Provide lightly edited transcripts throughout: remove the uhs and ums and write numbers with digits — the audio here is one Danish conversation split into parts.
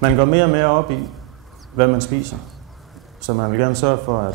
Man går mere og mere op i, hvad man spiser. Så man vil gerne sørge for,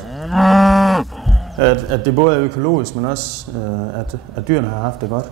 at det både er økologisk, men også at dyrene har haft det godt.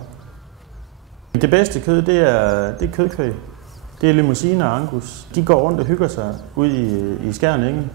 Det bedste kød, det er kødkvæg. Det er limousiner og angus. De går rundt og hygger sig ude i Skjern Enge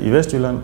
i Vestjylland.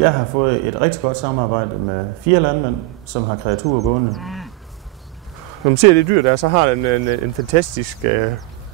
Jeg har fået et rigtig godt samarbejde med 4 landmænd, som har kreaturer gående. Når man ser det dyr der, så har den en fantastisk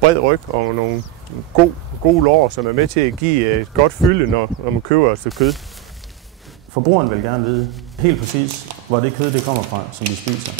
bred ryg og nogle gode lår, som er med til at give et godt fylde, når man køber et stykke kød. Forbrugeren vil gerne vide helt præcis, hvor det kød det kommer fra, som de spiser.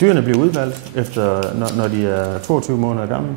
Dyrene bliver udvalgt, når de er 22 måneder gamle.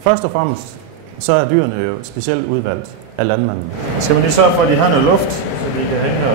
Først og fremmest så er dyrene jo specielt udvalgt af landmanden. Skal man lige sørge for, at de har noget luft, så de kan hænge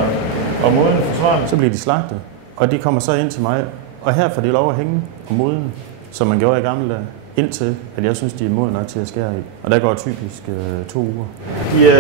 og modne forsvarligt. Så bliver de slagtet, og de kommer så ind til mig. Og her får de lov at hænge og modne, som man gjorde i gamle dage, indtil at jeg synes, de er modne nok til at skære i. Og der går typisk 2 uger.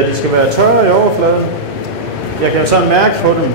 De skal være tørre i overfladen. Jeg kan jo så mærke på dem,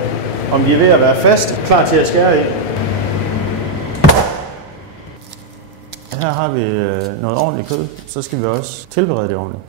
om de er ved at være faste, klar til at skære i. Her har vi noget ordentligt kød, så skal vi også tilberede det ordentligt.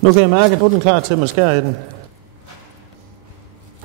Nu kan jeg mærke, at nu er den klar til at man skærer i den.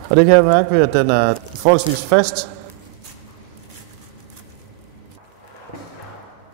Og det kan jeg mærke ved, at den er forholdsvis fast.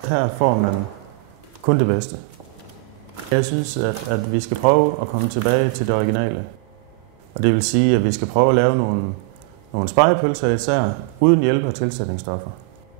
Her får man kun det bedste. Jeg synes, at vi skal prøve at komme tilbage til det originale. Og det vil sige, at vi skal prøve at lave nogle spegepølser især, uden hjælp af tilsætningsstoffer.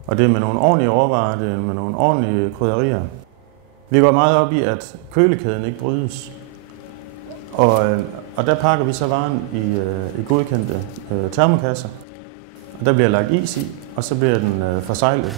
Og det er med nogle ordentlige råvarer, det er med nogle ordentlige krydderier. Vi går meget op i, at kølekæden ikke brydes. Og der pakker vi så varen i godkendte termokasser. Og der bliver lagt is i, og så bliver den forseglet.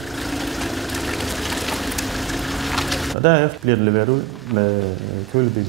Og derefter bliver den leveret ud med kølebil.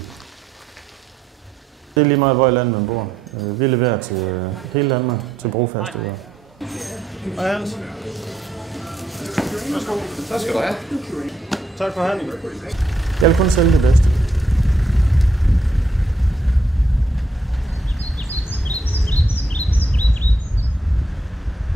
Det er lige meget, hvor i landet man bor. Vi leverer til hele Danmark til brofaste varer. Hej Hans. Værsgo. Tak skal du have. Tak for handling. Jeg vil kun sælge det bedste.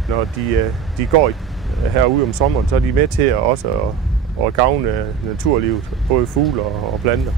Når de går herude om sommeren, så er de med til at gavne naturlivet, både fugle og planter.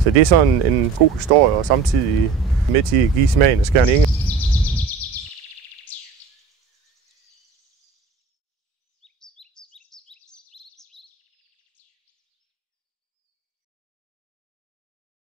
Så det er sådan en god historie, og samtidig med til at give smagen af Skjern Enge.